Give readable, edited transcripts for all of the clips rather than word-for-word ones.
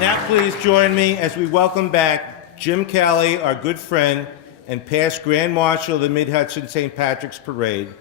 Now please join me as we welcome back Jim Kelly, our good friend and past Grand Marshal of the Mid-Hudson St. Patrick's Parade,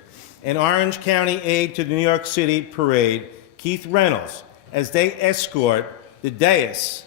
and Orange County aide to the New York City Parade, Keith Reynolds, as they escort the dais,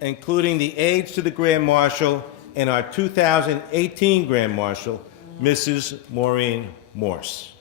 including the aides to the Grand Marshal and our 2018 Grand Marshal, Mrs. Maureen Morse.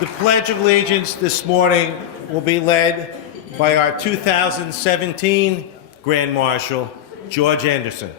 The Pledge of Allegiance this morning will be led by our 2017 Grand Marshal, George Anderson.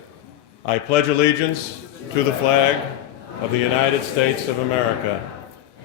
I pledge allegiance to the flag of the United States of America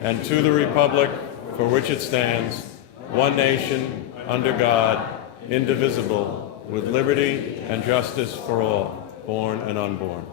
and to the republic for which it stands, one nation, under God, indivisible, with liberty and justice for all, born and unborn.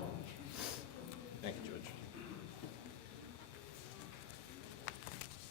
Thank you, George.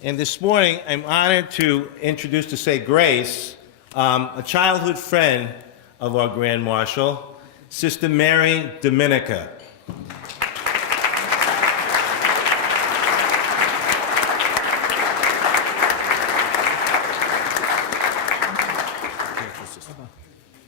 And this morning, I'm honored to introduce, to say grace, a childhood friend of our Grand Marshal, Sister Mary Dominica.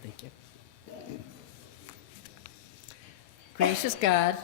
Thank you. Gracious God,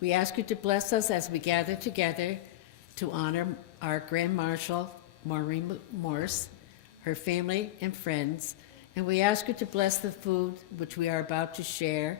we ask you to bless us as we gather together to honor our Grand Marshal, Maureen Morse, her family and friends, and we ask you to bless the food which we are about to share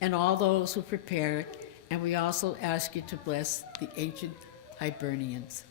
and all those who prepare it, and we also ask you to bless the ancient Hibernians.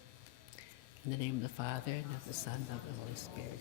In the name of the Father, and of the Son, and of the Holy Spirit.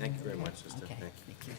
Thank you very much, Sister. Okay, Thank you. thank you.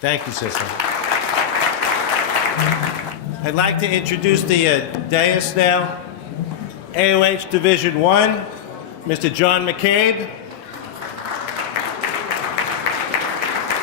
Thank you, Sister. I'd like to introduce the dais now. AOH Division 1, Mr. John McCabe.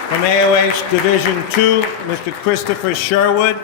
From AOH Division 2, Mr. Christopher Sherwood.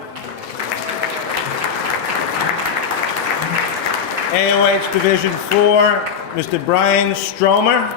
AOH Division 4, Mr. Brian Stromer.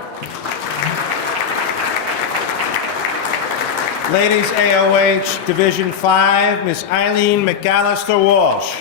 Ladies AOH Division 5, Miss Eileen McAllister Walsh.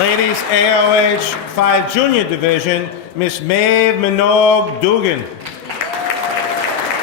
Ladies AOH 5 Junior Division, Miss Maeve Minogue Dugan.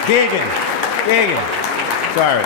Gagan. Sorry.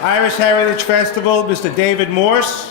Irish Heritage Festival, Mr. David Morse.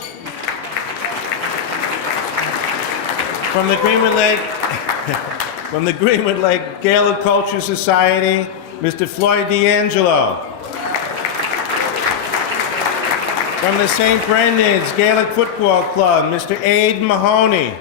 From the Greenwood Lake Gaelic Culture Society, Mr. Floyd D'Angelo. From the St. Brendan's Gaelic Football Club, Mr. Aid Mahoney.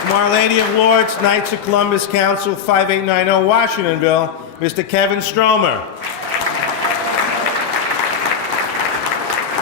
From Our Lady of Lords Knights of Columbus Council 5890 Washingtonville, Mr. Kevin Stromer.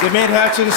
The Mid-Hudson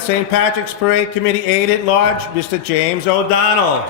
St. Patrick's Parade Committee Aide at Large, Mr. James O'Donnell.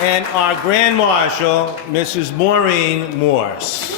And our Grand Marshal, Mrs. Maureen Morse.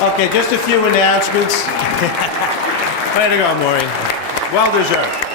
Okay, just a few announcements. Way to go, Maureen. Well deserved.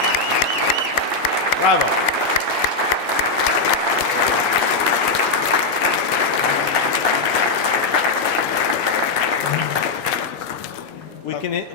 Bravo.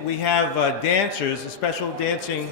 We have dancers, a special dancing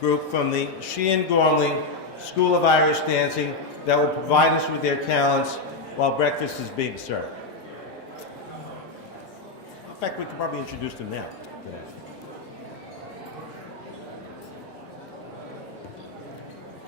group from the Sheehan Gormley School of Irish Dancing that will provide us with their talents while breakfast is being served. In fact, we could probably introduce them now.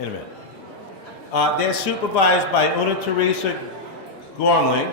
In a minute. They're supervised by Una Teresa Gormley,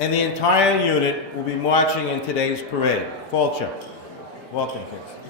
and the entire unit will be marching in today's parade. Fall check. Welcome, kids.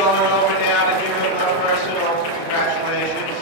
going over now to give them a personal congratulations.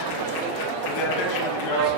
Get a picture with the girls.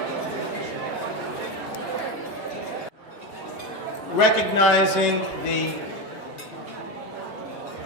Recognizing the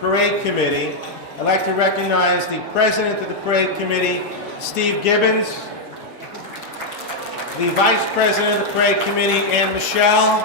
parade committee, I'd like to recognize the president of the parade committee, Steve Gibbons, the vice president of the parade committee, Ann Michelle,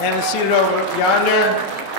and seated over yonder,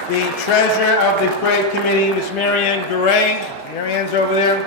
the treasurer of the parade committee, Ms. Marianne Garay. Marianne's over there.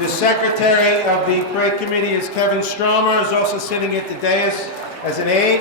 The secretary of the parade committee is Kevin Stromer, who's also sitting at the dais as an aide.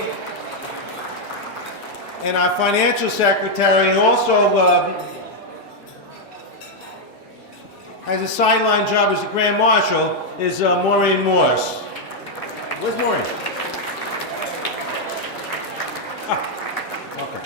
And our financial secretary, who also has a sideline job as a Grand Marshal, is Maureen Morse. Where's Maureen? Okay.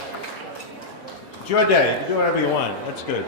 It's your day. You can do whatever you want. That's good.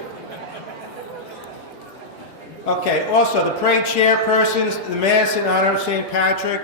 Okay, also the parade chairpersons, the Mass in honor of St. Patrick,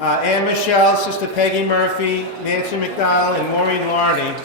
Ann Michelle, Sister Peggy Murphy, Nancy McDonald, and Maureen Larney.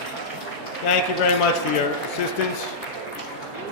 Thank you very much for your assistance.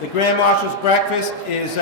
The Grand Marshal's breakfast is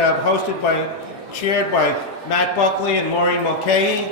chaired by Matt Buckley and Maureen Mulcahy.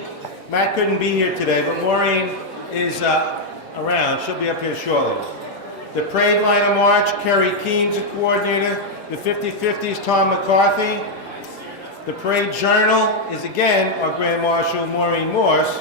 Matt couldn't be here today, but Maureen is around. She'll be up here shortly. The parade line of march, Kerry Keene's a coordinator. The 50-50s, Tom McCarthy. The parade journal is again our Grand Marshal, Maureen Morse.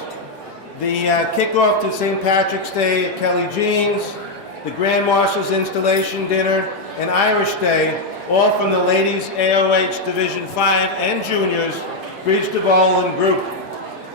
The kickoff to St. Patrick's Day at Kelly Jean's. The Grand Marshal's installation dinner and Irish Day, all from the Ladies AOH Division 5 and Juniors Bridge to Bowling Group.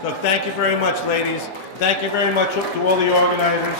So thank you very much, ladies. Thank you very much to all the organizers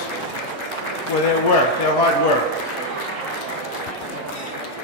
for their work, their hard work.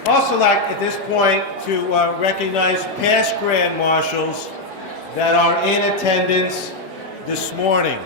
Also like at this point to recognize past Grand Marshals that are in attendance this morning.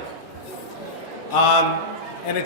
And I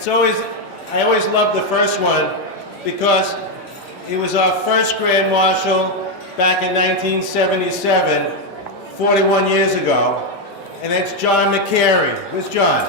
always love the first one because it was our first Grand Marshal back in 1977, 41 years ago, and it's John McCary. Where's John?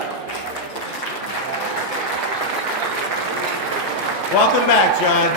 Welcome back, John.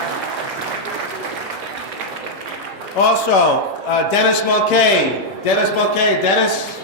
Also, Dennis Mulcahy. Dennis Mulcahy. Dennis?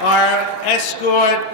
Our escort,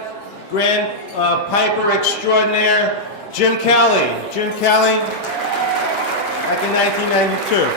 Grand Piper Extraordinaire, Jim Kelly. Jim Kelly, back in 1992.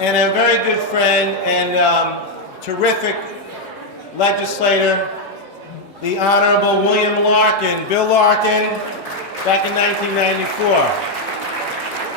And a very good friend and terrific legislator, the Honorable William Larkin, Bill Larkin, back in 1994.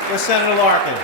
Where's Senator Larkin?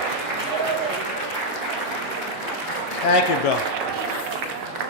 Thank you, Bill.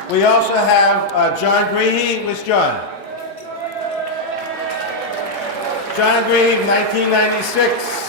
We also have John Greehey. Where's John? John Greehey, 1996.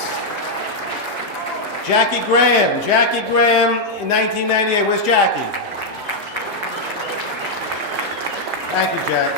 Jackie Graham. Jackie Graham in 1998. Where's Jackie? Thank you, Jack.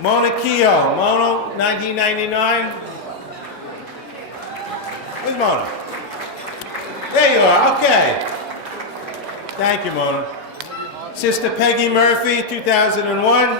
Mona Keogh. Mona, 1999. Where's Mona? There you are. Okay. Thank you, Mona. Sister Peggy Murphy, 2001.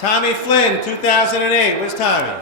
Tommy Flynn, 2008. Where's Tommy?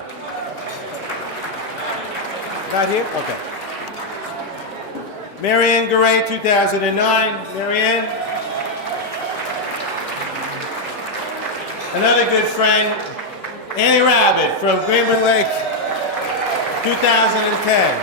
Not here? Okay. Marianne Garay, 2009. Marianne. Another good friend, Annie Rabbit from Greenwood Lake, 2010.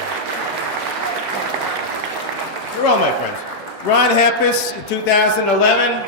You're all my friends. Ron Heppes, 2011.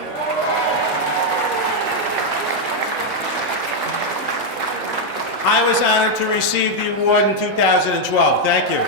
I was honored to receive the award in 2012. Thank you.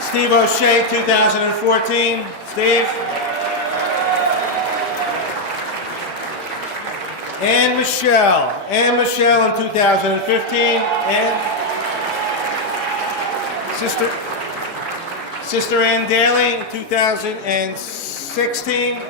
Steve O'Shea, 2014. Steve. Ann Michelle. Ann Michelle in 2015. And Sister Ann Daly in 2016.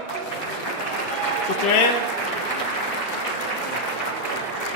Sister Ann.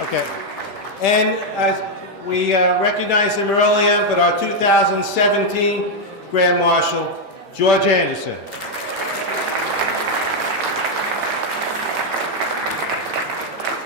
Okay. And we recognized him earlier, but our 2017 Grand Marshal, George Anderson.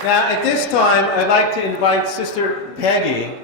Now, at this time, I'd like to invite Sister Peggy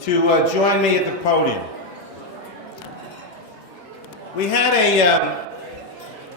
to join me at the podium. We had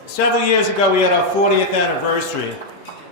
several years ago, we had our 40th anniversary,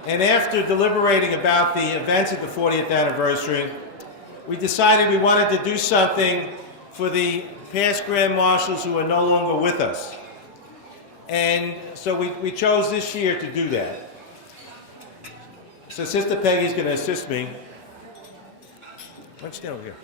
and after deliberating about the events at the 40th anniversary, we decided we wanted to do something for the past Grand Marshals who are no longer with us. And so we chose this year to do that. So Sister Peggy's going to assist me. Why don't you stand over here?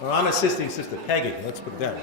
Well, I'm assisting Sister Peggy. Let's put it that way.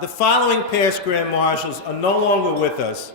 The following past Grand Marshals are no longer with us.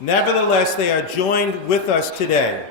Nevertheless, they are joined with us today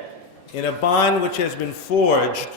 in a bond which has been forged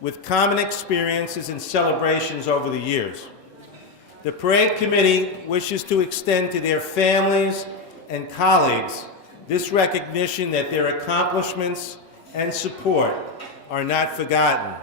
with common experiences and celebrations over the years. The parade committee wishes to extend to their families and colleagues this recognition that their accomplishments and support are not forgotten.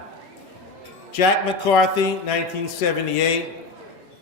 Jack McCarthy, 1978,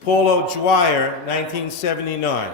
Paul O'Dwyer, 1979,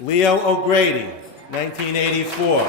Leo O'Grady, 1984,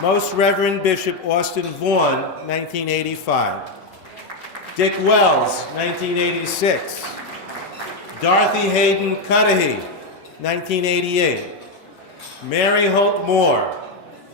Most Reverend Bishop Austin Vaughn, 1985, Dick Wells, 1986, Dorothy Hayden Cudahy, 1988, Mary Holt Moore,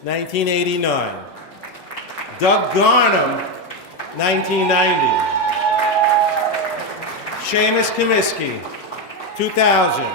1989, Doug Garnham, 1990, Seamus Comiskey, 2000,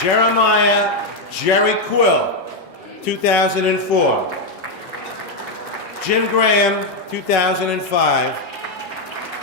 Jeremiah Jerry Kuhl, 2004, Jim Graham, 2005,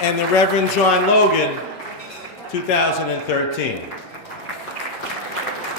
and the Reverend John Logan, 2013.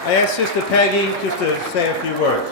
I asked Sister Peggy just to say a few words.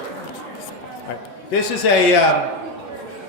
All right. This is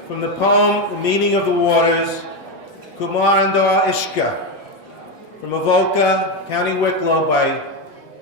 from the poem, The Meaning of the Waters, Kumarandar Ishka, from Avoca, County Wicklow, by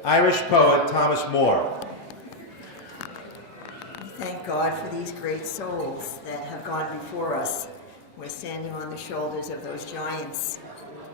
Irish poet Thomas Moore. We thank God for these great souls that have gone before us. We're standing on the shoulders of those giants,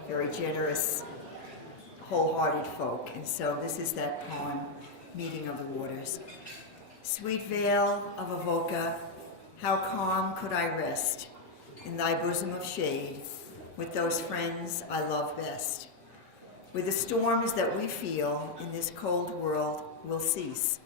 very generous, wholehearted folk. And so this is that poem, Meeting of the Waters. Sweet vale of Avoca, how calm could I rest in thy bosom of shade with those friends I love best. Where the storms that we feel in this cold world will cease,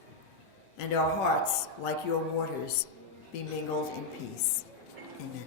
and our hearts, like your waters, be mingled in peace. Amen.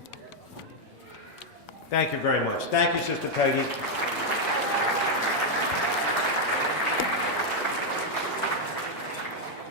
Thank you very much. Thank you, Sister Peggy.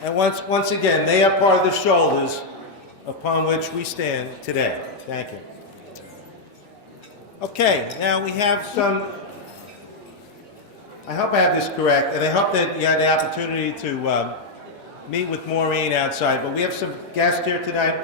And once again, they are part of the shoulders upon which we stand today. Thank you. Okay, now we have some, I hope I have this correct, and I hope that you had the opportunity to meet with Maureen outside, but we have some guests here tonight.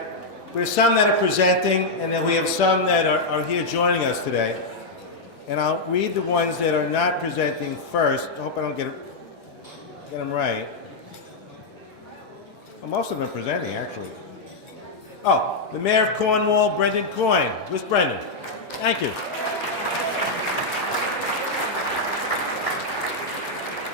We have some that are presenting, and then we have some that are here joining us today. And I'll read the ones that are not presenting first. I hope I don't get them right. Well, most of them are presenting, actually. Oh, the Mayor of Cornwall, Brendan Coyne. Where's Brendan? Thank you.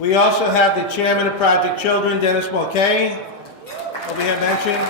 We also have the Chairman of Project Children, Dennis Mulcahy, over here mentioned.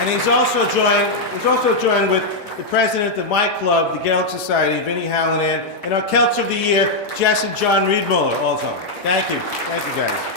And he's also joined with the President of my club, the Gaelic Society, Vinnie Hallinan, and our Celts of the Year, Jess and John Reedmuller, also. Thank you. Thank you, guys.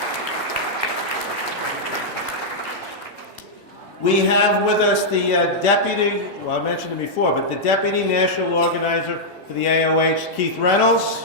We have with us the Deputy, well, I mentioned him before, but the Deputy National Organizer for the AOH, Keith Reynolds,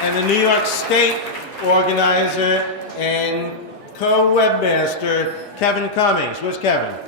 and the New York State Organizer and co-webmaster, Kevin Cummings. Where's Kevin?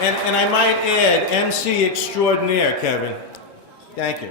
And I might add, MC extraordinaire, Kevin. Thank you.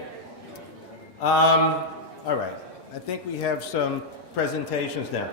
All right. I think we have some presentations now.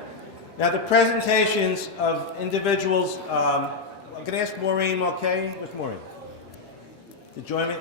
Now, the presentations of individuals, I'm going to ask Maureen, okay? Where's Maureen? To join me?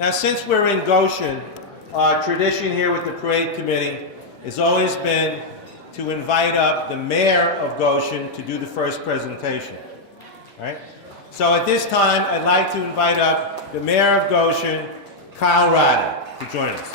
Now, since we're in Goshen, our tradition here with the parade committee has always been to invite up the mayor of Goshen to do the first presentation. All right? So at this time, I'd like to invite up the mayor of Goshen, Kyle Roddy, to join us.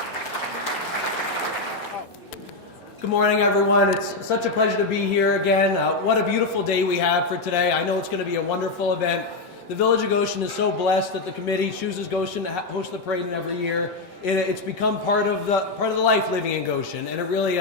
Good morning, everyone. It's such a pleasure to be here again. What a beautiful day we have for today. I know it's going to be a wonderful event. The Village of Goshen is so blessed that the committee chooses Goshen to host the parade every year. It's become part of the life living in Goshen, and it really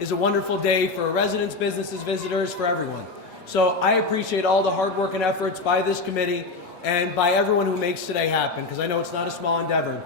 is a wonderful day for residents, businesses, visitors, for everyone. So I appreciate all the hard work and efforts by this committee and by everyone who makes today happen, because I know it's not a small endeavor.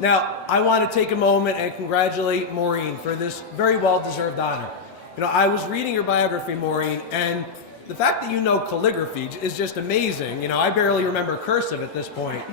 Now, I want to take a moment and congratulate Maureen for this very well-deserved honor. You know, I was reading your biography, Maureen, and the fact that you know calligraphy is just amazing. You know, I barely remember cursive at this point.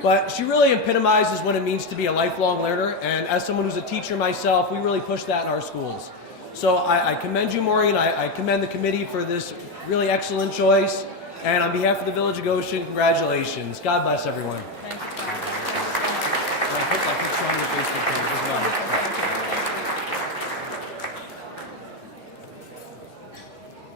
But she really epitomizes what it means to be a lifelong learner, and as someone who's a teacher myself, we really push that in our schools. So I commend you, Maureen. I commend the committee for this really excellent choice. And on behalf of the Village of Goshen, congratulations. God bless everyone.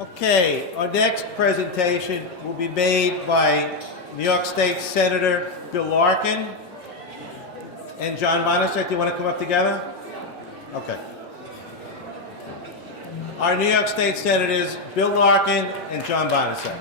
Okay, our next presentation will be made by New York State Senator Bill Larkin and John Bonasek. Do you want to come up together? Okay. Our New York State Senators, Bill Larkin and John Bonasek.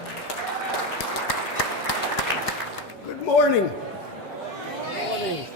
Good morning. Good morning.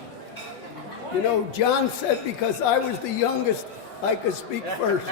You know, John said because I was the youngest, I could speak first.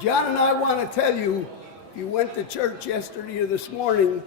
John and I want to tell you, you went to church yesterday or this morning,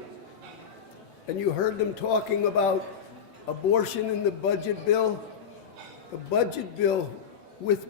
and you heard them talking about abortion in the budget bill. The budget bill with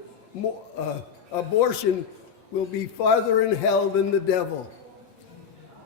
abortion will be farther in hell than the devil.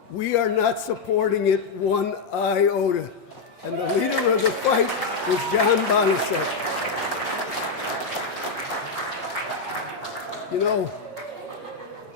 We are not supporting it one iota. And the leader of the fight is John Bonasek. You know,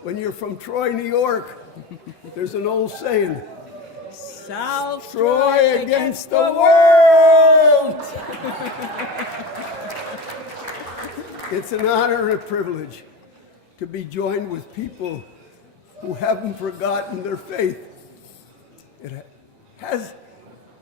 when you're from Troy, New York, there's an old saying, South Troy against the world! It's an honor and a privilege to be joined with people who haven't forgotten their faith. It has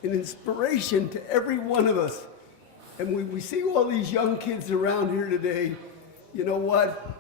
an inspiration to every one of us. And when we see all these young kids around here today, you know what?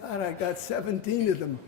God, I got 17 of them.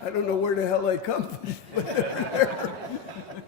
I don't know where the hell they come from, but they're there.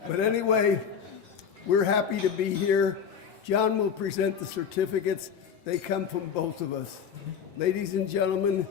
But anyway, we're happy to be here. John will present the certificates. They come from both of us. Ladies and gentlemen,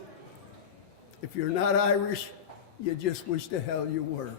if you're not Irish, you just wish to hell you were.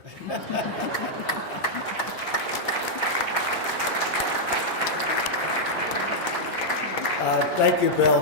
Thank you, Bill.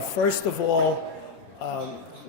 First of all,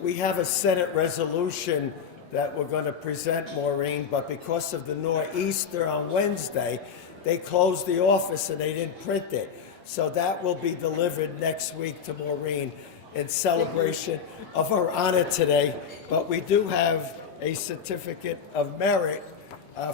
we have a Senate resolution that we're going to present, Maureen, but because of the nor'easter on Wednesday, they closed the office and they didn't print it. So that will be delivered next week to Maureen in celebration of her honor today. But we do have a certificate of merit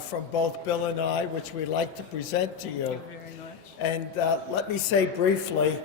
from both Bill and I, which we'd like to present to you. Thank you very much. And let me say briefly,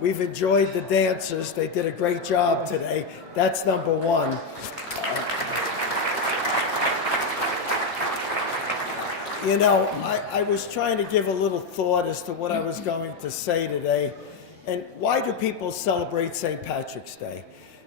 we've enjoyed the dancers. They did a great job today. That's number one. You know, I was trying to give a little thought as to what I was going to say today. And why do people celebrate St. Patrick's Day?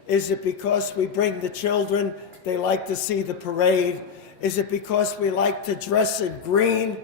Is it because we bring the children, they like to see the parade? Is it because we like to dress in green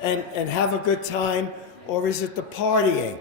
and have a good time? Or is it the partying?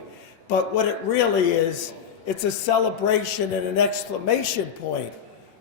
But what it really is, it's a celebration and an exclamation point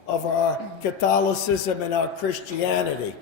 of our Catholicism and our Christianity.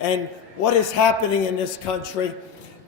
And what is happening in this country,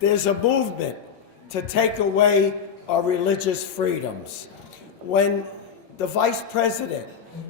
there's a movement to take away our religious freedoms. When the Vice President,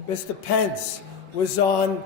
Mr. Pence, was on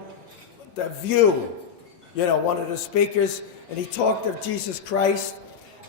The View, you know, one of the speakers, and he talked of Jesus Christ,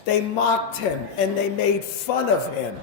they mocked him and they made fun of him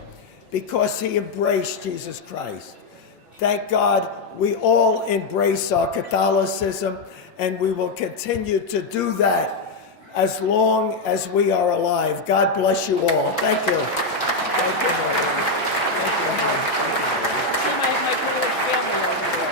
because he embraced Jesus Christ. Thank God we all embrace our Catholicism, and we will continue to do that as long as we are alive. God bless you all. Thank you. Thank you, Maureen. Thank you, Helen. See my Polish family over there.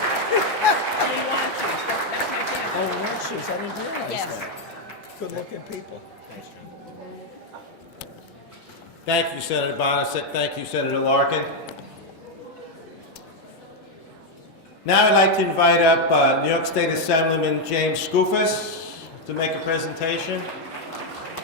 They want you. That's my family. Oh, lunches. I didn't realize Yes. that. Good-looking people. Thank you, Senator Bonasek. Thank you, Senator Larkin. Now I'd like to invite up New York State Assemblyman James Skoufis to make a presentation.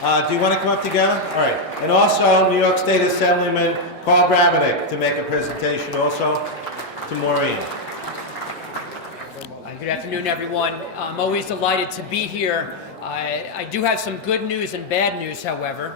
Do you want to come up together? All right. And also New York State Assemblyman Paul Brabenec to make a presentation also to Maureen. Good afternoon, everyone. I'm always delighted to be here. I do have some good news and bad news, however.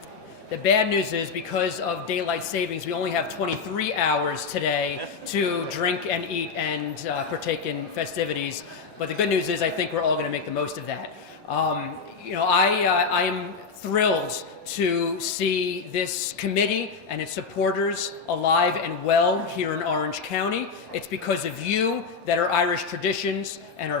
The bad news is because of daylight savings, we only have 23 hours today to drink and eat and partake in festivities. But the good news is I think we're all going to make the most of that. I am thrilled to see this committee and its supporters alive and well here in Orange County. It's because of you that our Irish traditions and our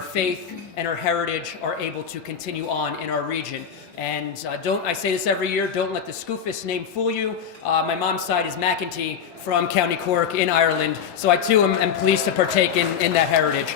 faith and our heritage are able to continue on in our region. And I say this every year, don't let the Skoufis name fool you. My mom's side is McEntee from County Cork in Ireland, so I too am pleased to partake in that heritage.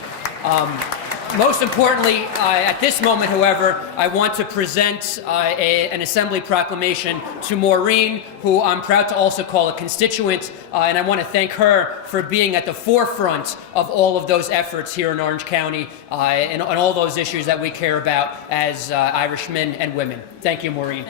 Most importantly, at this moment, however, I want to present an Assembly proclamation to Maureen, who I'm proud to also call a constituent, and I want to thank her for being at the forefront of all of those efforts here in Orange County and on all those issues that we care about as Irish men and women. Thank you, Maureen.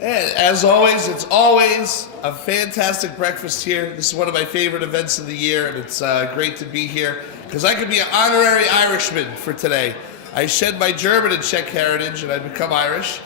And as always, it's always a fantastic breakfast here. This is one of my favorite events of the year, and it's great to be here because I could be an honorary Irishman for today. I shed my German and Czech heritage, and I become Irish.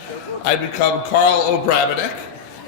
I become Carl O'Brabenec,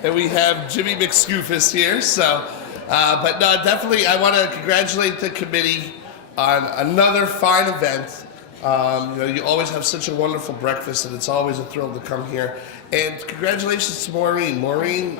and we have Jimmy McScoofus here. So, but no, definitely, I want to congratulate the committee on another fine event. You always have such a wonderful breakfast, and it's always a thrill to come here. And congratulations to Maureen. Maureen,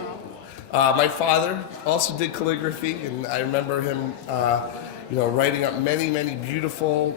my father also did calligraphy, and I remember him, writing up many, many beautiful,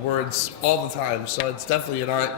words all the time. So it's definitely an art.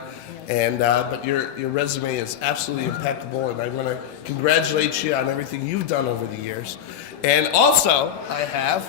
And but your resume is absolutely impeccable, and I want to congratulate you on everything you've done over the years. And also, I have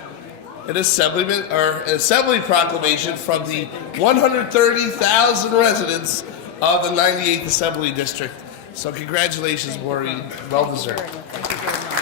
an assembly proclamation from the 130,000 residents of the 98th Assembly District. So congratulations, Maureen. Well deserved. Thank you very much.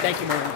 Thank you, Maureen.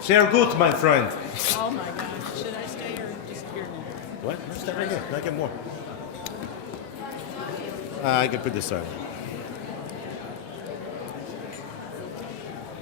Sehr gut, my friend. Oh my gosh. Should I stay or just here now? What? Stay right here. I get more. I can put this on.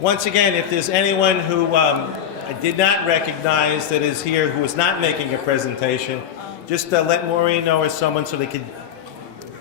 Once again, if there's anyone who I did not recognize that is here who is not making a presentation, just let Maureen know or someone so they can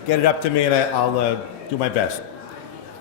get it up to me, and I'll do my best.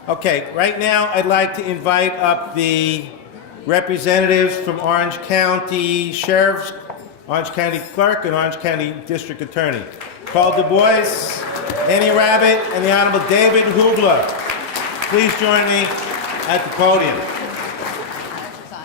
Okay, right now I'd like to invite up the representatives from Orange County Sheriff's, Orange County Clerk, and Orange County District Attorney. Paul Du Bois, Annie Rabbit, and the Honorable David Hubler. Please join me at the podium.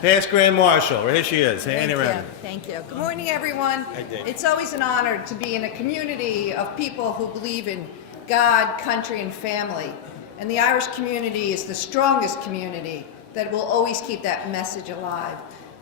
Past Grand Marshal, here she is, Annie Rabbit. Thank you. Good morning, everyone. Dave. It's always an honor to be in a community of people who believe in God, country, and family. And the Irish community is the strongest community that will always keep that message alive.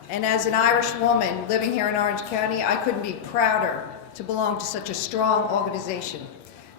And as an Irish woman living here in Orange County, I couldn't be prouder to belong to such a strong organization.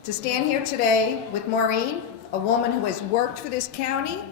To stand here today with Maureen, a woman who has worked for this county,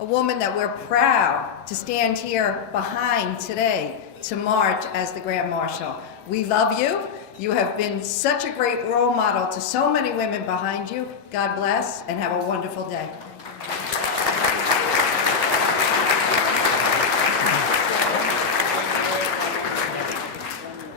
a woman that we're proud to stand here behind today to march as the Grand Marshal. We love you. You have been such a great role model to so many women behind you. God bless and have a wonderful day.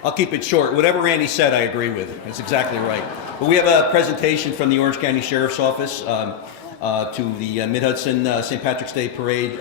I'll keep it short. Whatever Randy said, I agree with. That's exactly right. But we have a presentation from the Orange County Sheriff's Office to the Mid-Hudson St. Patrick's Day Parade.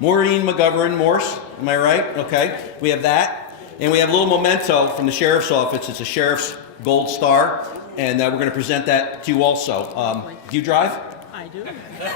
Maureen McGovern, Morse, am I right? Okay, we have that. And we have a little memento from the Sheriff's Office. It's a Sheriff's Gold Star, and we're going to present that to you also. Do you drive? I do.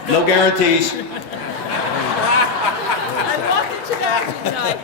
No guarantees. I walked into that tonight.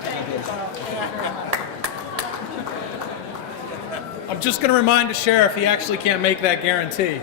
Thank you, Bob. Thank you very much. I'm just going to remind the sheriff he actually can't make that guarantee.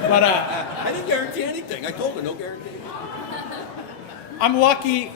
But I didn't guarantee anything. I told her no guarantee. I'm lucky.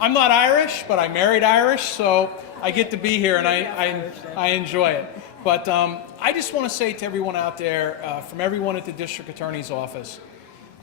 I'm not Irish, but I married Irish, so I get to be here and I enjoy it. But I just want to say to everyone out there, from everyone at the District Attorney's Office,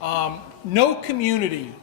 no community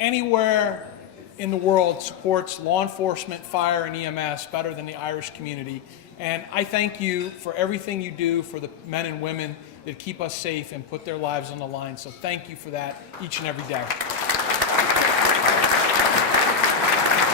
anywhere in the world supports law enforcement, fire, and EMS better than the Irish community. And I thank you for everything you do for the men and women that keep us safe and put their lives on the line. So thank you for that each and every day.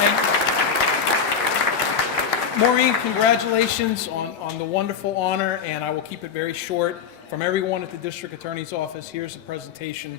And Maureen, congratulations on the wonderful honor, and I will keep it very short. From everyone at the District Attorney's Office, here's a presentation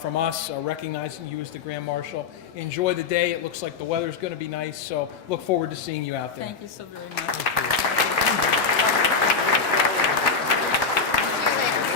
from us recognizing you as the Grand Marshal. Enjoy the day. It looks like the weather's going to be nice, so look forward to seeing you out there. Thank you so very much.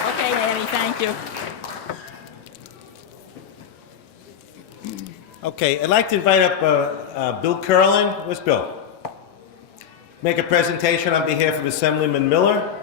Okay, Annie, thank you. Okay, I'd like to invite up Bill Curlin. Where's Bill? Make a presentation on behalf of Assemblyman Miller.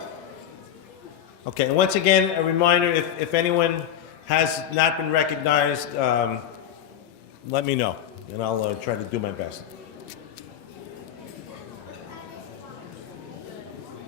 Okay, and once again, a reminder, if anyone has not been recognized, let me know, and I'll try to do my best.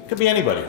Could be anybody.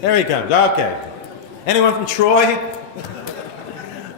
There he comes, okay. Anyone from Troy?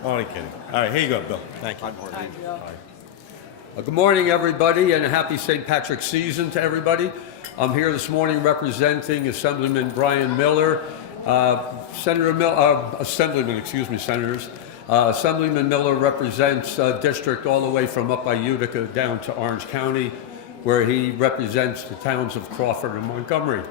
Only kidding. All right, here you go, Bill. Thank you. Good morning, everybody, and a happy St. Patrick's season to everybody. I'm here this morning representing Assemblyman Brian Miller, Assemblyman Miller represents a district all the way from up by Utica down to Orange County, where he represents the towns of Crawford and Montgomery.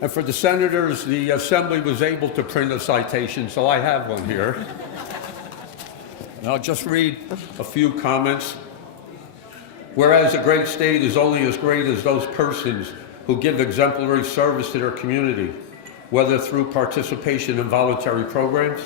And for the senators, the Assembly was able to print a citation, so I have one here. And I'll just read a few comments. Whereas a great state is only as great as those persons who give exemplary service to their community, whether through participation in voluntary programs,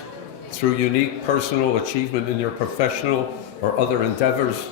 through unique personal achievement in their professional or other endeavors,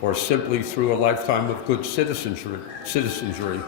or simply through a lifetime of good citizenry.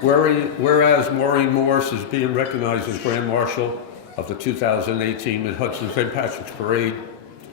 Whereas Maureen Morse is being recognized as Grand Marshal of the 2018 Mid-Hudson St. Patrick's Parade,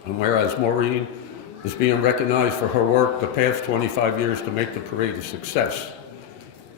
and whereas Maureen is being recognized for her work the past 25 years to make the parade a success.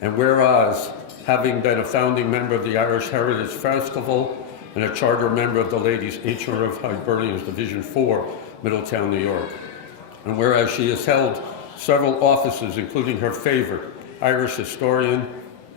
And whereas, having been a founding member of the Irish Heritage Festival and a charter member of the Ladies Ancient of Hibernians Division 4, Middletown, New York. And whereas she has held several offices, including her favorite, Irish historian,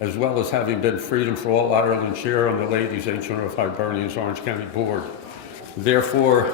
as well as having been Freedom for All Ireland Chair on the Ladies Ancient of Hibernians Orange County Board. Therefore,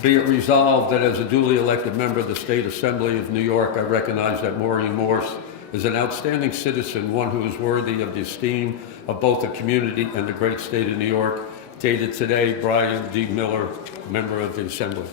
be it resolved that as a duly elected member of the State Assembly of New York, I recognize that Maureen Morse is an outstanding citizen, one who is worthy of the esteem of both the community and the great state of New York. Dated today, Brian D. Miller, member of the Assembly.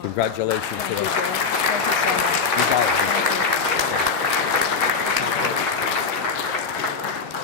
Congratulations to us.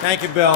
Thank you, Bill.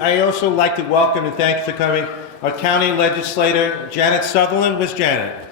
I also like to welcome and thank you for coming our county legislator, Janet Sutherland. Where's Janet?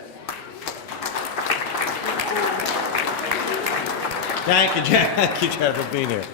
Thank you, Janet. Thank you, Janet, for being here.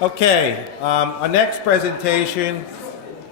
Okay, our next presentation,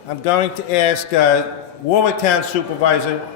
I'm going to ask Warwicktown Supervisor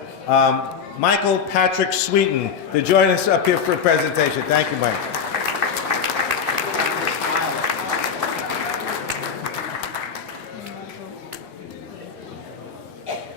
Michael Patrick Sweeten to join us up here for a presentation. Thank you, Mike.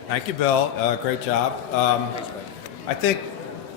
Thank you, Bill. Great job. I think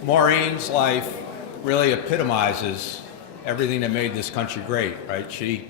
Maureen's life really epitomizes everything that made this country great, right? She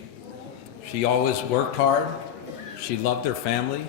always worked hard. She loved her family.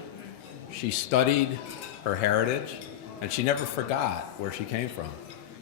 She studied her heritage, and she never forgot where she came from.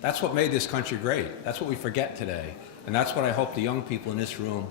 That's what made this country great. That's what we forget today. And that's what I hope the young people in this room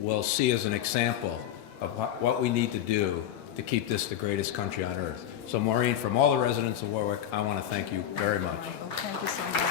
will see as an example of what we need to do to keep this the greatest country on earth. So Maureen, from all the residents of Warwick, I want to thank you very much. Oh, thank you so much.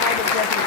I would definitely.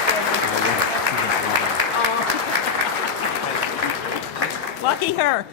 Lucky her.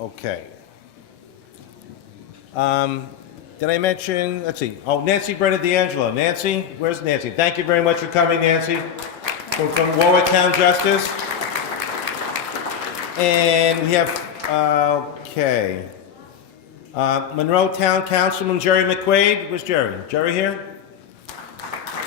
Okay. Did I mention, let's see, Nancy Brennan D'Angelo. Nancy, where's Nancy? Thank you very much for coming, Nancy, from Warwick Town Justice. And we have, okay, Monroe Town Councilman Jerry McQuaid. Where's Jerry? Jerry here?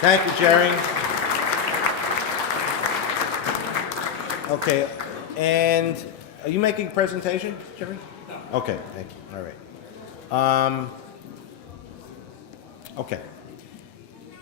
Thank you, Jerry. Okay, and are you making a presentation, Jerry? No. Okay, thank you. All right. Okay.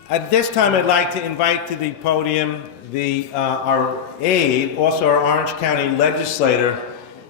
At this time, I'd like to invite to the podium our aide, also our Orange County legislator,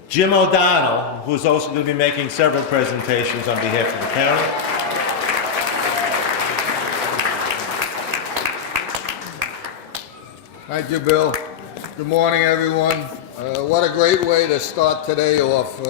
Jim O'Donnell, who is also going to be making several presentations on behalf of the county. Thank you, Bill. Good morning, everyone. What a great way to start today off.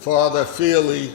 Father Feely,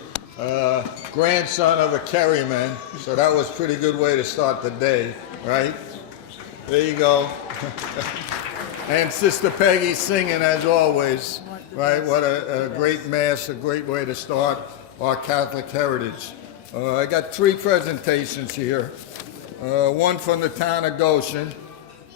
grandson of a Kerryman, so that was a pretty good way to start the day, right? There you go. And Sister Peggy singing as always, right? What a great mass, a great way to start our Catholic heritage. I got 3 presentations here. One from the town of Goshen,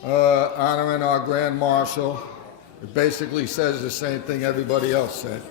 honoring our Grand Marshal. It basically says the same thing everybody else said.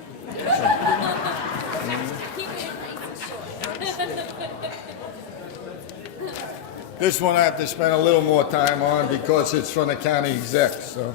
This one I have to spend a little more time on because it's from the county exec, so,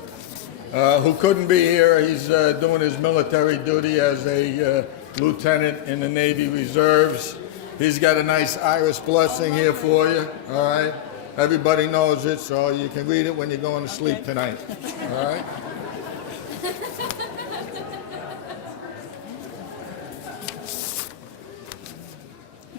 who couldn't be here. He's doing his military duty as a lieutenant in the Navy Reserves. He's got a nice Irish blessing here for you, all right? Everybody knows it, so you can read it when you're going to sleep tonight, all right?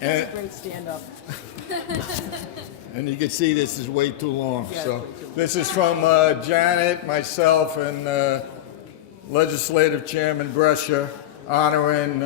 That's a great stand-up. And you can see this is way too long. So this is from Janet, myself, and Legislative Chairman Brescia, honoring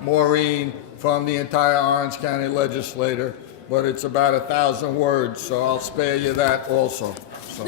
Maureen from the entire Orange County Legislature. But it's about 1,000 words, so I'll spare you that also. So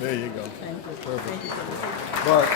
there you go. Thank you. Perfect. Thank you. But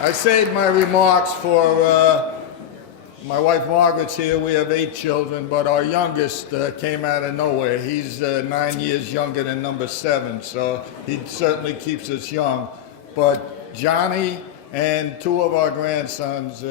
I saved my remarks for my wife Margaret's here. We have 8 children, but our youngest came out of nowhere. He's 9 years younger than number 7, so he certainly keeps us young. But Johnny and 2 of our grandsons,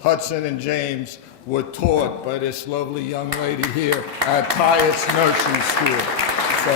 Hudson and James, were taught by this lovely young lady here at Piatt's Nursery School. So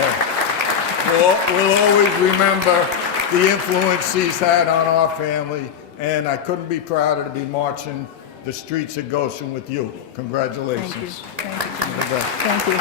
we'll always remember the influence he's had on our family, and I couldn't be prouder to be marching the streets of Goshen with you. Congratulations. Thank you. Thank you.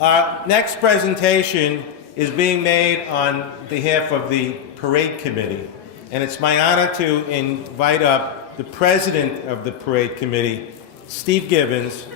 Our next presentation is being made on behalf of the Parade Committee, and it's my honor to invite up the President of the Parade Committee, Steve Gibbons,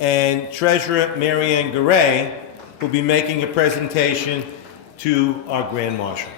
and Treasurer Mary Ann Garay, who will be making a presentation to our Grand Marshal.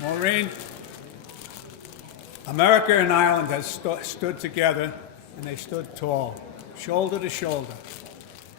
Maureen, America and Ireland has stood together, and they stood tall, shoulder to shoulder.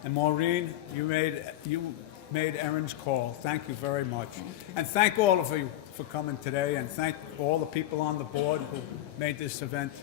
And Maureen, you made Erin's call. Thank you very much. And thank all of you for coming today, and thank all the people on the board who made this event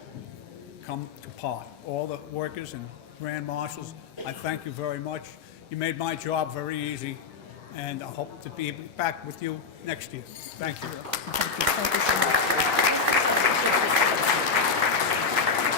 come to part. All the workers and Grand Marshals, I thank you very much. You made my job very easy, and I hope to be back with you next year. Thank you. Thank you so much.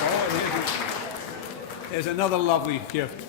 Oh, here's another lovely gift.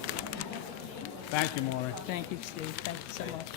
Thank you, Maureen. Thank you, Steve. Thank you so much.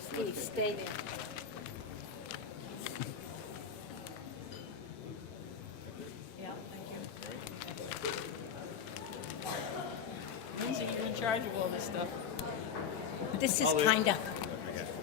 Steve, stay there. Yeah, thank you. Lindsay, you're in charge of all this stuff. This is kind of...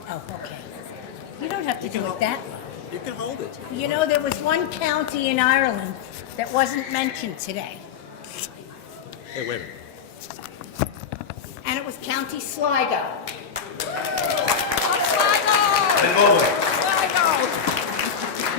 Oh, okay. You don't have to do it that low. You can hold it. You know, there was one county in Ireland that wasn't mentioned today, Hey, wait a minute. and it was County Sligo.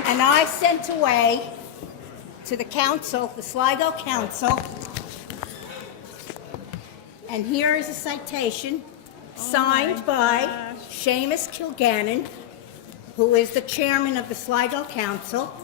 And I sent away to the council, the Sligo Council, and here is a citation signed by Seamus Kilgannon, who is the chairman of the Sligo Council.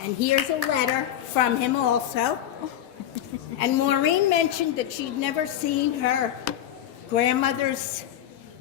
And here's a letter from him also. And Maureen mentioned that she'd never seen her grandmother's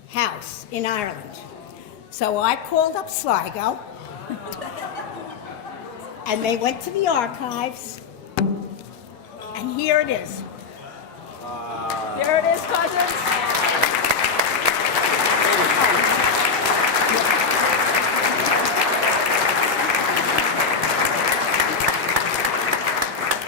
house in Ireland. So I called up Sligo, and they went to the archives, and here it is. There it is, cousins.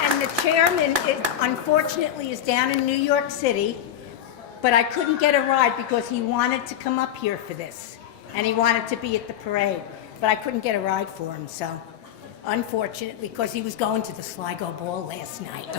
And the chairman, unfortunately, is down in New York City, but I couldn't get a ride because he wanted to come up here for this, and he wanted to be at the parade, but I couldn't get a ride for him, so unfortunately, because he was going to the Sligo Ball last night.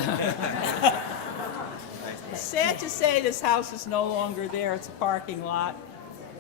Sad to say this house is no longer there. It's a parking lot.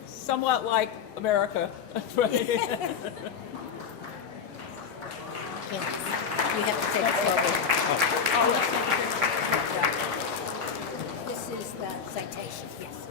Somewhat like America. You have to take it slowly. This is the citation, yes.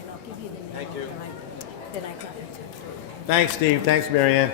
And I'll give you the name. Thank you. That I got it. Thanks, Steve. Thanks, Marianne.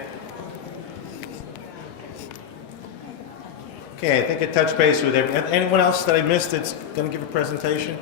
Okay, I think I touched base with everyone. Anyone else that I missed that's going to give a presentation?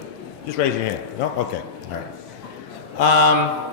Just raise your hand. No? Okay. All right.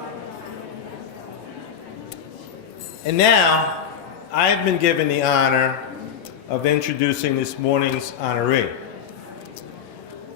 And now, I've been given the honor of introducing this morning's honoree.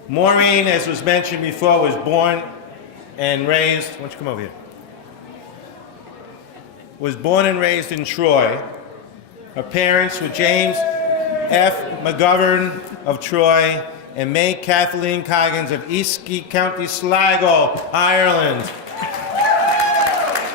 Maureen, as was mentioned before, was born and raised, why don't you come over here? Was born and raised in Troy. Her parents were James F. McGovern of Troy and May Kathleen Coggins of Eastskey County, Sligo, Ireland.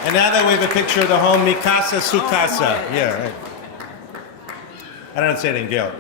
And now that we have a picture of the home, Mikasa Sukasa. Yeah, right. I don't say it in Gaelic.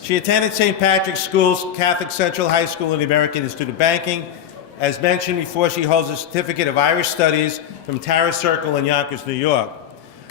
She attended St. Patrick's School's Catholic Central High School and the American Institute of Banking. As mentioned before, she holds a certificate of Irish Studies from Tara Circle in Yonkers, New York.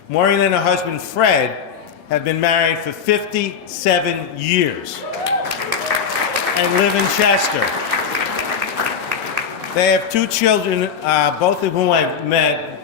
Maureen and her husband, Fred, have been married for 57 years and live in Chester. They have two children, both of whom I've met,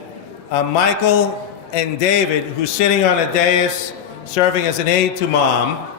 Michael and David, who's sitting on a dais serving as an aide to Mom,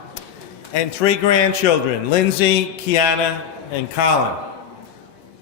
and three grandchildren, Lindsay, Kiana, and Colin.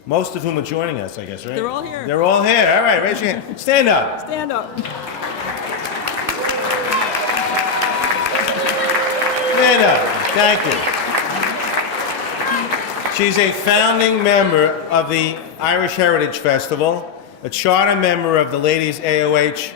Most of whom are joining us, I guess, right? They're all here. They're all here. All right, raise your hand. Stand up. Stand up. Stand up. Thank you. She's a founding member of the Irish Heritage Festival, a charter member of the Ladies AOH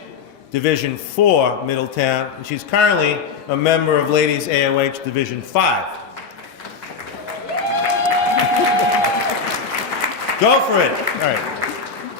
Division 4, Middletown, and she's currently a member of Ladies AOH Division 5. Go for it. All right.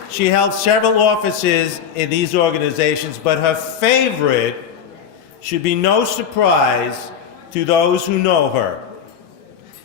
She held several offices in these organizations, but her favorite should be no surprise to those who know her.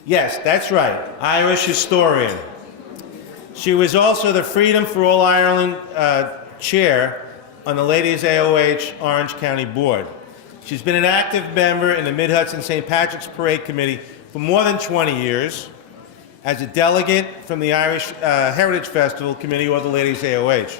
Yes, that's right, Irish historian. She was also the Freedom for All Ireland chair on the Ladies AOH Orange County Board. She's been an active member in the Mid-Hudson St. Patrick's Parade Committee for more than 20 years, as a delegate from the Irish Heritage Festival Committee or the Ladies AOH.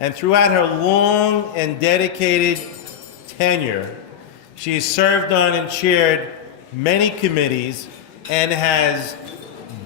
And throughout her long and dedicated tenure, she has served on and chaired many committees and has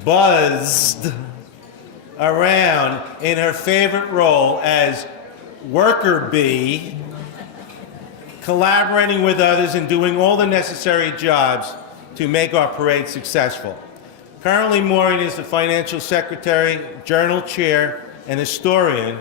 buzzed around in her favorite role as worker bee, collaborating with others and doing all the necessary jobs to make our parade successful. Currently, Maureen is the financial secretary, journal chair, and historian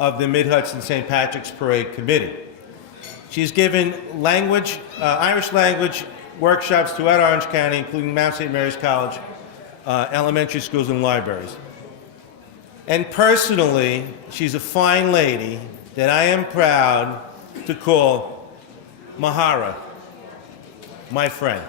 of the Mid-Hudson St. Patrick's Parade Committee. She's given Irish language workshops throughout Orange County, including Mount St. Mary's College, elementary schools and libraries. And personally, she's a fine lady that I am proud to call Mahara, my friend.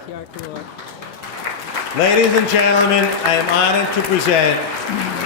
Ladies and gentlemen, I am honored to present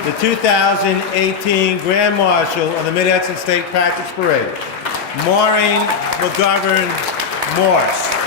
the 2018 Grand Marshal of the Mid-Hudson State Patrick's Parade, Maureen McGovern Morse.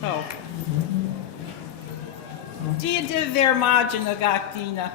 So, dia de vermagem na gactina,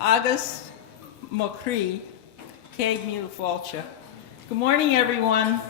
August Mocree, Keg Mil Fulcha. Good morning, everyone,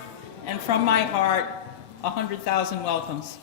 and from my heart, 100,000 welcomes.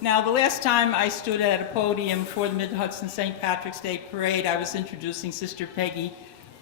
Now, the last time I stood at a podium for the Mid-Hudson St. Patrick's Day Parade, I was introducing Sister Peggy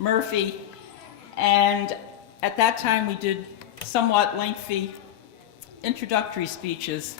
Murphy, and at that time we did somewhat lengthy introductory speeches.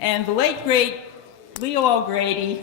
And the late, great Leo O'Grady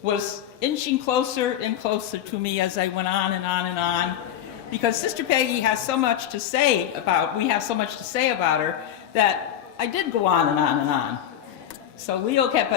was inching closer and closer to me as I went on and on and on, because Sister Peggy has so much to say about, we have so much to say about her, that I did go on and on and on. So Leo kept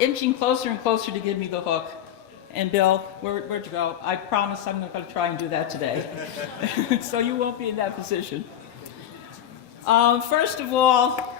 inching closer and closer to give me the hook. And Bill, where'd you go? I promise I'm not going to try and do that today. So you won't be in that position. First of all,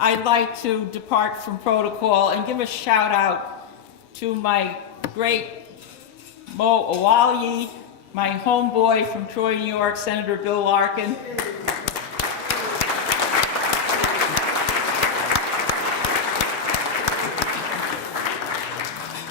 I'd like to depart from protocol and give a shout out to my great Mo Owaliyi, my homeboy from Troy, New York, Senator Bill Larkin.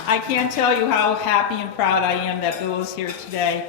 I can't tell you how happy and proud I am that Bill is here today.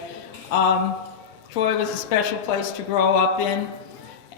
Troy was a special place to grow up in.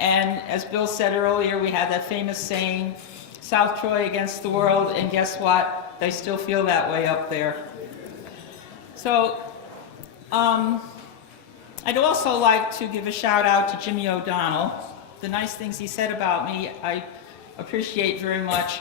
And as Bill said earlier, we had that famous saying, South Troy against the world, and guess what? They still feel that way up there. So, I'd also like to give a shout out to Jimmy O'Donnell. The nice things he said about me, I appreciate very much.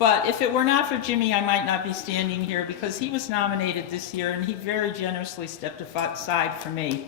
But if it were not for Jimmy, I might not be standing here, because he was nominated this year and he very generously stepped aside for me.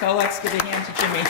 So let's give a hand to Jimmy.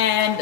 And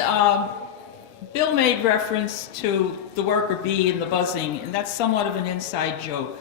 Bill made reference to the worker bee and the buzzing, and that's somewhat of an inside joke.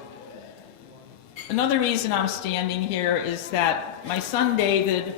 Another reason I'm standing here is that my son David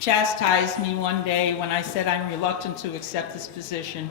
chastised me one day when I said I'm reluctant to accept this position.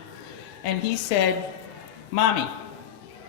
And he said, Mommy,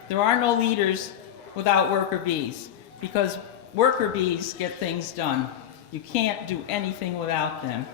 there are no leaders without worker bees, because worker bees get things done. You can't do anything without them.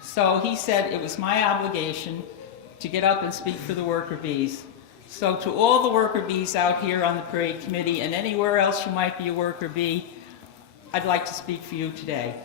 So he said it was my obligation to get up and speak for the worker bees. So to all the worker bees out here on the parade committee and anywhere else you might be a worker bee, I'd like to speak for you today.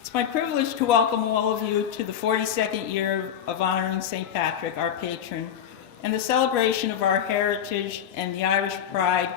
It's my privilege to welcome all of you to the 42nd year of honoring St. Patrick, our patron, and the celebration of our heritage and the Irish pride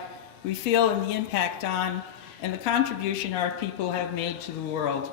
we feel and the impact on and the contribution our people have made to the world.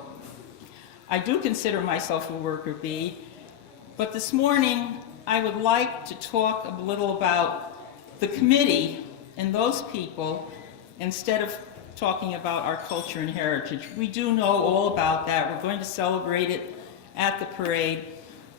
I do consider myself a worker bee, but this morning I would like to talk a little about the committee and those people instead of talking about our culture and heritage. We do know all about that. We're going to celebrate it at the parade.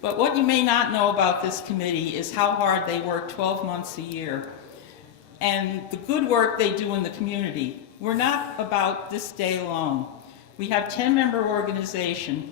But what you may not know about this committee is how hard they work 12 months a year and the good work they do in the community. We're not about this day alone. We have 10-member organization,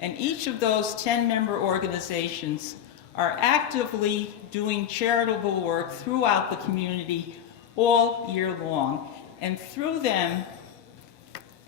and each of those 10-member organizations are actively doing charitable work throughout the community all year long. And through them,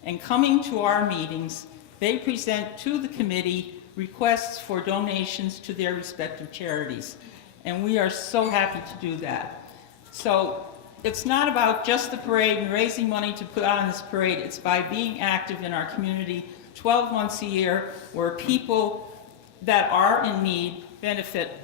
and coming to our meetings, they present to the committee requests for donations to their respective charities. And we are so happy to do that. So it's not about just the parade and raising money to put on this parade. It's by being active in our community 12 months a year, where people that are in need benefit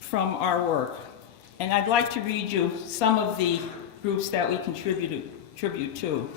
from our work. And I'd like to read you some of the groups that we contribute to.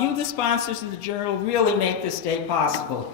You, the sponsors of the Journal, really make this day possible.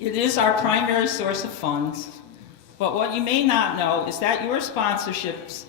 It is our primary source of funds, but what you may not know is that your sponsorships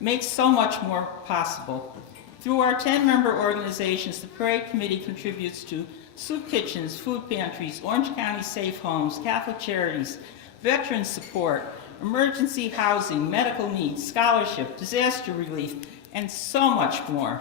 make so much more possible. Through our 10-member organizations, the Parade Committee contributes to soup kitchens, food pantries, Orange County Safe Homes, Catholic Charities, veteran support, emergency housing, medical needs, scholarship, disaster relief, and so much more.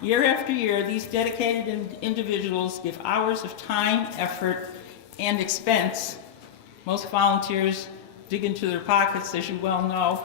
Year after year, these dedicated individuals give hours of time, effort, and expense. Most volunteers dig into their pockets, as you well know,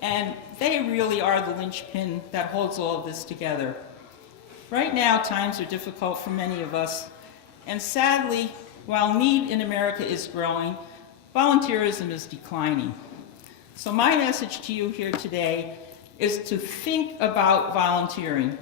and they really are the linchpin that holds all of this together. Right now, times are difficult for many of us, and sadly, while need in America is growing, volunteerism is declining. So my message to you here today is to think about volunteering.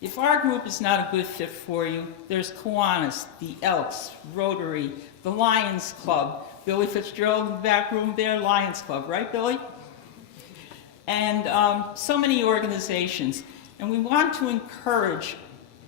If our group is not a good fit for you, there's Kiwanis, the Elks, Rotary, the Lions Club. Billy Fitzgerald in the back room there, Lions Club, right, Billy? And so many organizations. And we want to encourage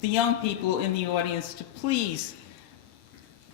the young people in the audience to please,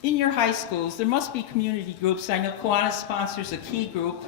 in your high schools, there must be community groups. I know Kiwanis sponsors a Key group,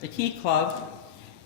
the Key Club,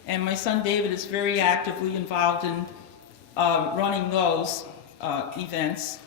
and my son David is very actively involved in running those events.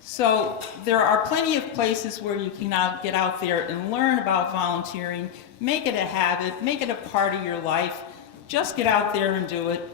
So there are plenty of places where you can now get out there and learn about volunteering, make it a habit, make it a part of your life. Just get out there and do it.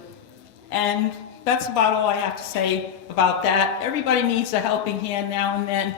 And that's about all I have to say about that. Everybody needs a helping hand now and then.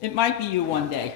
It might be you one day.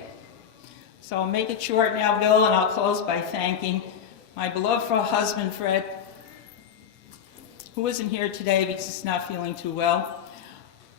So I'll make it short now, Bill, and I'll close by thanking my beloved husband, Fred, who isn't here today because he's not feeling too well.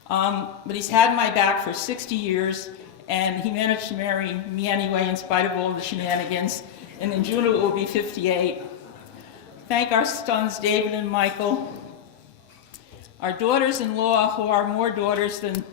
But he's had my back for 60 years, and he managed to marry me anyway in spite of all the shenanigans. And in June it will be 58. Thank our sons, David and Michael, our daughters-in-law, who are more daughters than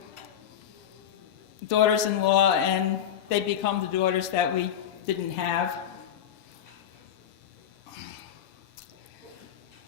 daughters-in-law, and they become the daughters that we didn't have.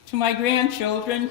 To my grandchildren,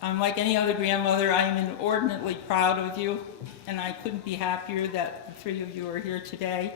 I'm like any other grandmother, I am inordinately proud of you, and I couldn't be happier that the three of you are here today.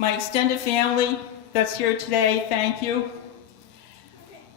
My extended family that's here today, thank you.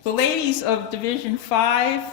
The ladies of Division 5,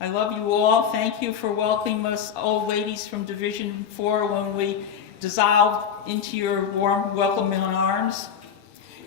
I love you all. Thank you for welcoming us old ladies from Division 4 when we dissolved into your warm welcome in arms.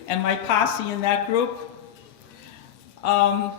And my posse in that group. And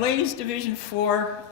ladies Division 4,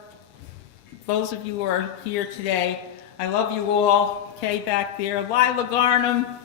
those of you who are here today, I love you all. Kay back there, Lila Garnham,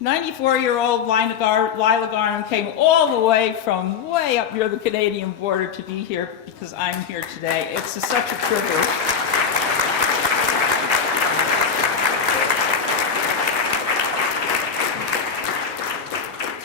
94-year-old Lila Garnham came all the way from way up near the Canadian border to be here because I'm here today. It's such a privilege.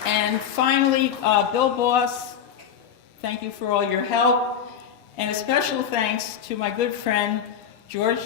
And finally, Bill Boss, thank you for all your help. And a special thanks to my good friend, George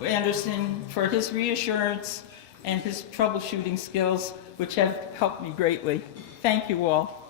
Anderson, for his reassurance and his troubleshooting skills, which have helped me greatly. Thank you all.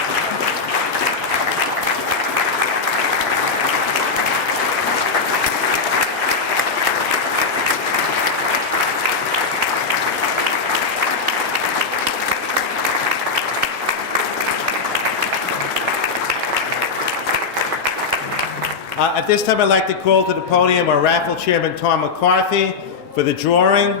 At this time, I'd like to call to the podium our raffle chairman, Tom McCarthy, for the drawing.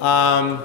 And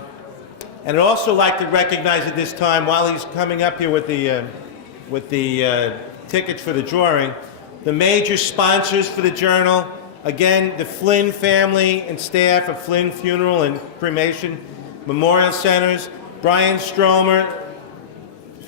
I'd also like to recognize at this time, while he's coming up here with the tickets for the drawing, the major sponsors for the Journal. Again, the Flynn family and staff of Flynn Funeral and Cremation Memorial Centers, Brian Stromer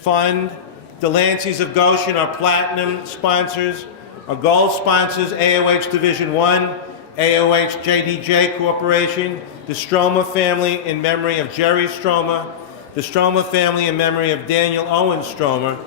Fund, the Lancey's of Goshen, our platinum sponsors, our gold sponsors, AOH Division 1, AOH JDJ Corporation, the Stroma family in memory of Jerry Stroma, the Stromer family in memory of Daniel Owen Stromer,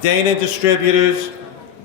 Dana Distributors,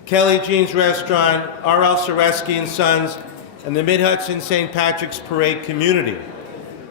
Kelly Jean's Restaurant, R.L. Sereski and Sons, and the Mid-Hudson St. Patrick's Parade community.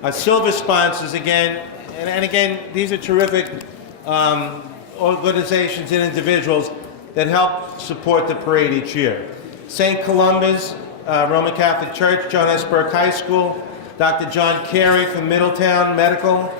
Our silver sponsors again, and again, these are terrific organizations and individuals that help support the parade each year. St. Columba's Roman Catholic Church, John S. Burke High School, Dr. John Carey from Middletown Medical,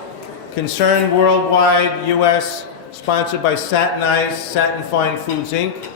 Concern Worldwide U.S., sponsored by Satin Ice, Satin Fine Foods, Inc.,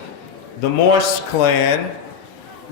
the Morse Clan,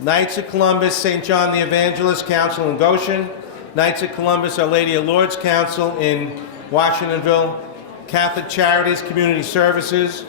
Knights of Columbus, St. John the Evangelist Council in Goshen, Knights of Columbus, Our Lady of Lourdes Council in Washingtonville, Catholic Charities Community Services,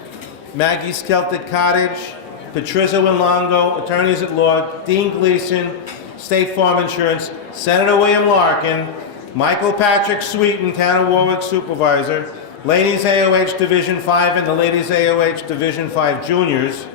Maggie's Celtic Cottage, Patrizio and Longo, Attorneys at Law, Dean Gleason, State Farm Insurance, Senator William Larkin, Michael Patrick Sweeten, Town of Warwick Supervisor, Ladies AOH Division 5 and the Ladies AOH Division 5 Juniors,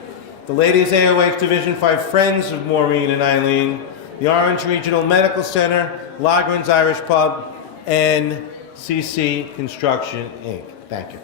the Ladies AOH Division 5 Friends of Maureen and Eileen, the Orange Regional Medical Center, Lagran's Irish Pub, and CC Construction, Inc. Thank you.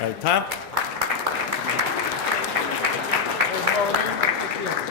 All right, Tom?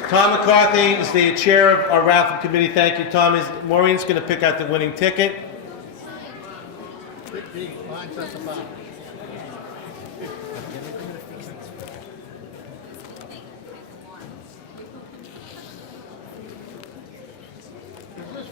Tom McCarthy is the chair of our raffle committee. Thank you, Tom. Maureen's going to pick out the winning ticket.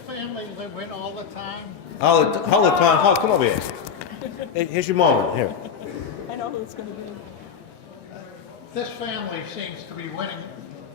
Family that win all the time? Hold it, Tom. Hold, come over here. Here's your moment. Here. I know who it's going to be. This family seems to be winning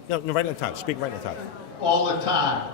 No, right on top. Speak right on top. all the time.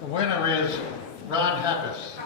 The winner is Ron Heppes.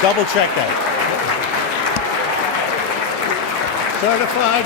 Double check that. Certified.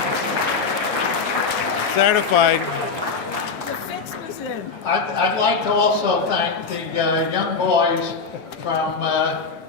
I'd like to also thank the young boys from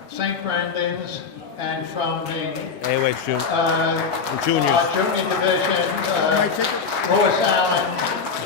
St. Brendan's and from the AOH juniors. junior division, Lewis Allen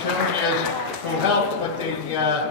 juniors, who helped with the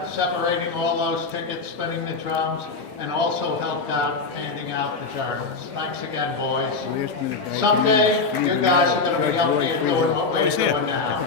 separating all those tickets, spinning the drums, and also helped out handing out the journals. Thanks again, boys. Someday, you guys are going to be up here doing what we're doing now.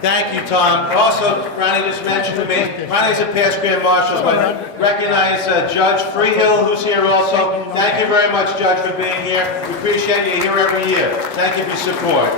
Thank you, Tom. Also, Ronnie just mentioned to me, Ronnie's a past Grand Marshal, but recognize Judge Freehill, who's here also. Thank you very much, Judge, for being here. We appreciate you here every year. Thank you for your support.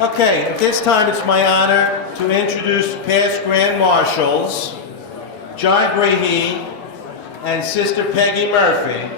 Okay, at this time, it's my honor to introduce past Grand Marshals, John Brahee and Sister Peggy Murphy,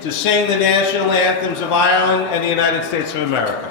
to sing the national anthems of Ireland and the United States of America.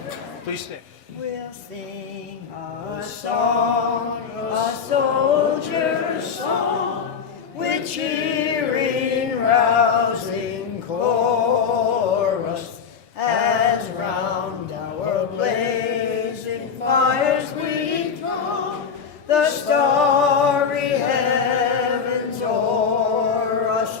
Please stand. We'll sing a song, a soldier's song, with cheering, rousing chorus, as round our blazing fires we throng, the starry heavens o'er us,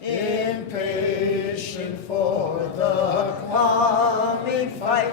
impatient for the coming fight,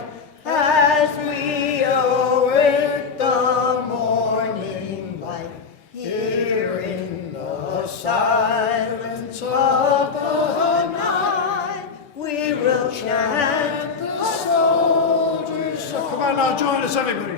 as we await the morning light, here in the silence of the night, we will chant the soldiers' song. Come on now, join us, everybody.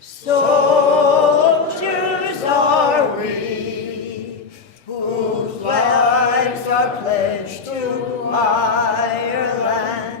Soldiers are we, whose lives are pledged to Ireland.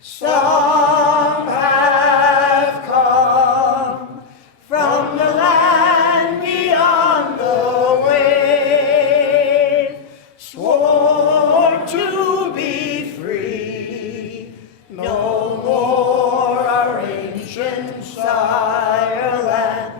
Some have come from the land beyond the wave, sworn to be free, no more our ancient Ireland.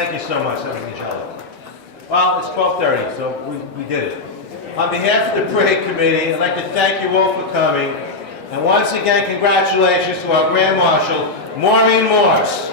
Thank you so much. That was angelic. Well, it's 12:30, so we did it. On behalf of the parade committee, I'd like to thank you all for coming. And once again, congratulations to our Grand Marshal, Maureen Morse.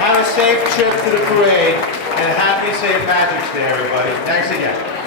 Have a safe trip to the parade and a happy St. Patrick's Day, everybody. Thanks again.